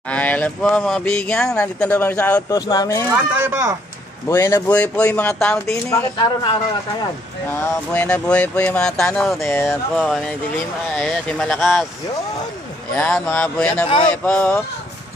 Alam po mga bigang, nandito na kami sa outpost namin. Saan tayo ba? Buhay na buhay po yung mga tao din eh. Bakit araw na araw ata yan? Buhay na buhay po yung mga tano. Ayan po, kami dilima. Ayan, si Malakas. Yun. Ayan, mga buhay na buhay po.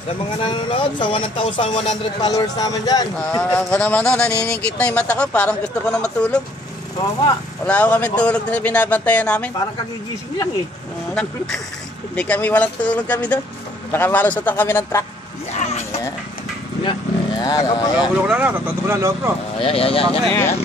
Sa mga nanonood, sa 1,100 followers naman dyan. Ako naman naniningkit na yung mata ko. Parang gusto ko na matulog. Oo nga. Wala ako kami tulog na binabantayan namin. Parang kagigising lang eh. Hindi kami walang tulog kami doon. Baka malusutan kami ng truck. Ayan. Yeah. Ayan. Pag-ulog na lang, tatado ko na loob bro. Ayan.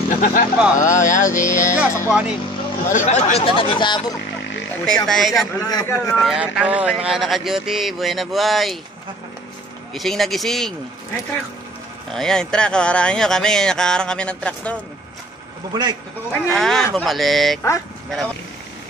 Oh, yan. Si... Sa kuhanin. Punta na bisabog. Pantay tayo dyan. Ayan po, mga naka-duty. Buhay na buhay. Gising na gising. Ay, truck. Ayan, yung truck. Harangan nyo. Kami, nakaharang kami ng truck doon. Bumalik. Bumalik. Ha?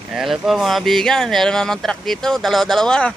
Hello po mga bigan. Meron na ng truck dito. Dalawa-dalawa.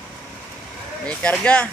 May karga.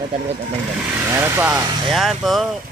Meron pa. Ayan po.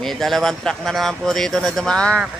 May dalawang truck na naman po dito na dumaan.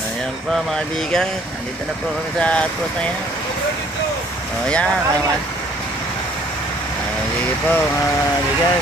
Ayan po mga bigan. Andito na po kami sa outpost na yan. O yan. Sige po mga bigan.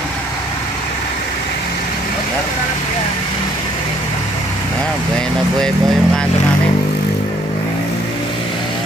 Buhay na buhay po yung kanto namin.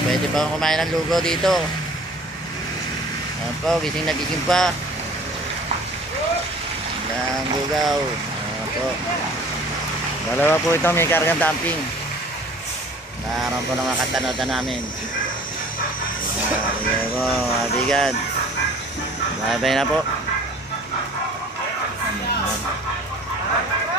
Pwede pa akong kumain ng lugaw dito. Ayan po, gising na gising pa. Ang lugaw. Ayan po. Dalawa po ito, may kargang dumping. Naroon po ng mga katanotan namin. Ayan po, mga bigan. Bye-bye na po.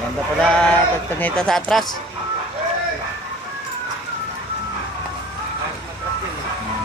Maganda pala tagtag nito sa atras.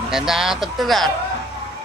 Ganda ang tugtog ah.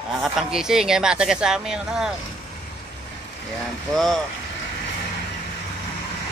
Nakakapangkising, ay masaga sa amin. Ayan po.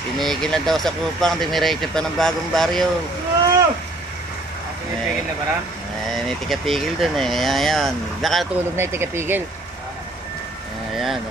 Pinigil na daw sa Kupang, dimiretso pa ng bagong baryo. Pinipigil na ba na? May tika-pigil dun eh. Ayan. Nakatulog na yung tika-pigil. Ayan.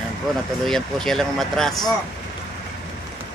Ayan po, natuluyan po siya lang umatras.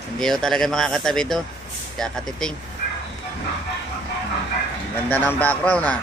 Hindi ko talaga makakatabi doon. Kakatiting. Ang ganda ng background ah.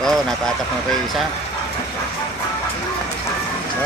Oh, napatak na pa yung isa. So.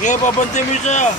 Kaya babantay mo siya.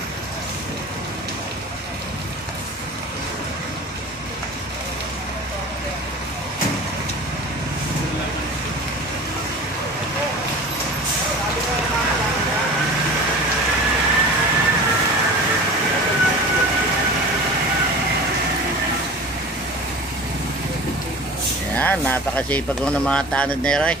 Yan, napakasipag ko ng mga tanod na Roy.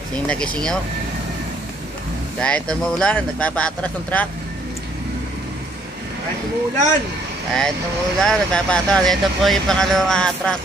Kasing nagising ako. Kahit umuulan, nagpapatras ng truck. Kahit umuulan. Kahit umuulan, nagpapatras. Ito po yung pangalawang atras.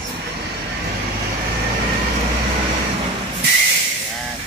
Yan,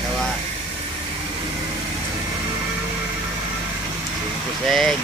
dalawa. Sing-sing.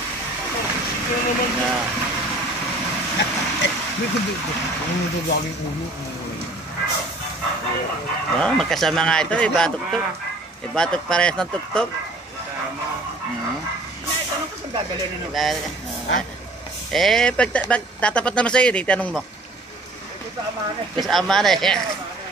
Magkasama nga ito, iba-tuk-tuk. Iba-tuk parehas ng tuk-tuk. Tanong ko saan gagalin ano? Pag tatapat naman sa'yo, di tanong mo. Kasama na eh.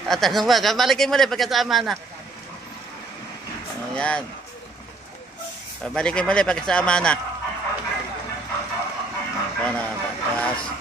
Tatanong mo, balikin mo ulit pagkasama na. Ayan. Balikin mo ulit pagkasama na. Para batas.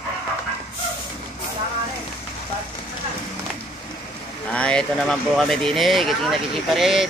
Ito naman po kami din eh. Gising na gising pa rin.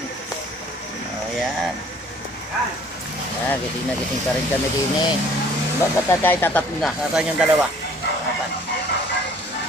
Ayan. Gising na gising pa rin kami din eh. Ba't tayo tatatlo na? Nasaan yung dalawa?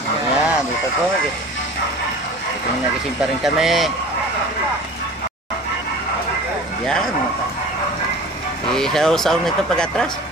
Ayan, dito po. Gising na gising pa rin kami. Ayan. Isaw-saw nito pag-atras.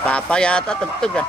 Papa yata tugtog ah.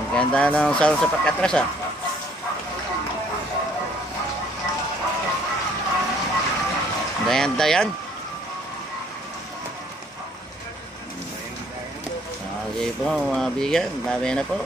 Ang ganda ng sound sa pagkatras ah. Dayan-dayan. Okay po mga bigan, babi na po.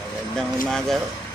Magandang umaga po.